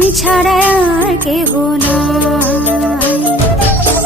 তুমি ছাড়া আর কেহ নাই।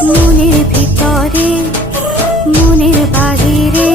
মনের ভিতরে মনের বাহিরে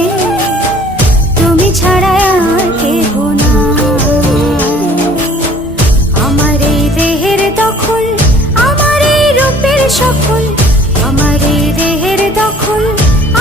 তুমি ছাড়া আর কেহ নাই। আমার এই দেহের দখল, আমার এই রূপের সকল, আমার এই দেহের দখল,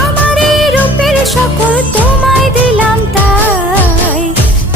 আমার এই রূপের সকল তোমায় দিলাম তাই।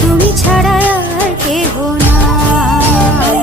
তুমি ছাড়া আর কেহ নাই।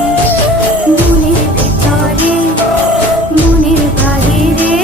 মনের ভিতরে মনের বাহিরে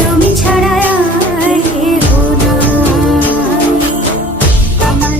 তুমি ছাড়া আর কেহ নাই। আমার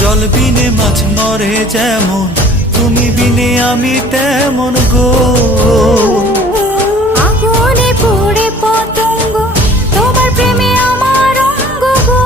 জল বিনে মাছ মরে যেমন, তুমি বিনে আমি তেমন গো। আগুনে পড়ে পতঙ্গ, তোমার প্রেমে আমার অঙ্গ গো।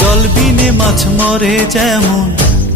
জল বিনে মাছ মরে যেমন,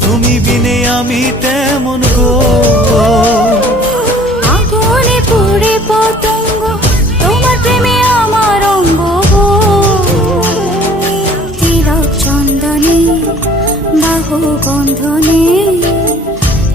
তুমি বিনে আমি তেমন গো। আগুনে পড়ে পতঙ্গ, তোমার প্রেমে আমার অঙ্গ গো। তিলক চন্দনে বাহু বন্ধনে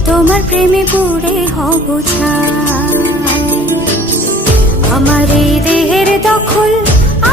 তোমার প্রেমে পড়ে হব ছাই। আমার এই দেহের দখল,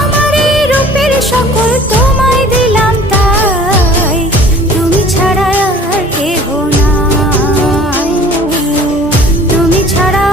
আমার এই রূপের সকল তোমায় দিলাম তাই। তুমি ছাড়া আর কেহ নাই। তুমি ছাড়া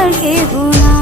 আর কেহ নাই।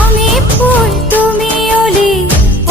আমি ফুল তুমি অলি,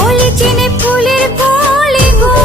অলি চিনে ফুলের কলি গো।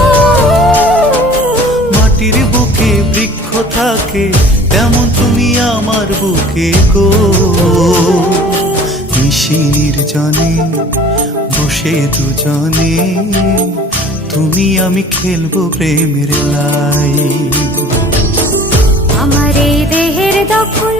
মাটির বুকে বৃক্ষ থাকে, তেমন তুমি আমার বুকে গো। নিশির জনে বসে দুজনে, তুমি আমি খেলবো প্রেমের লাই। আমার এই দেহের দখল,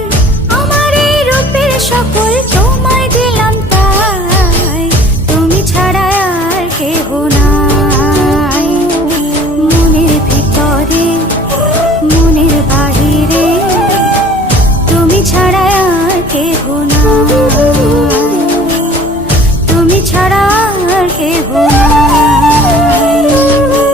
আমার এই রূপের সকল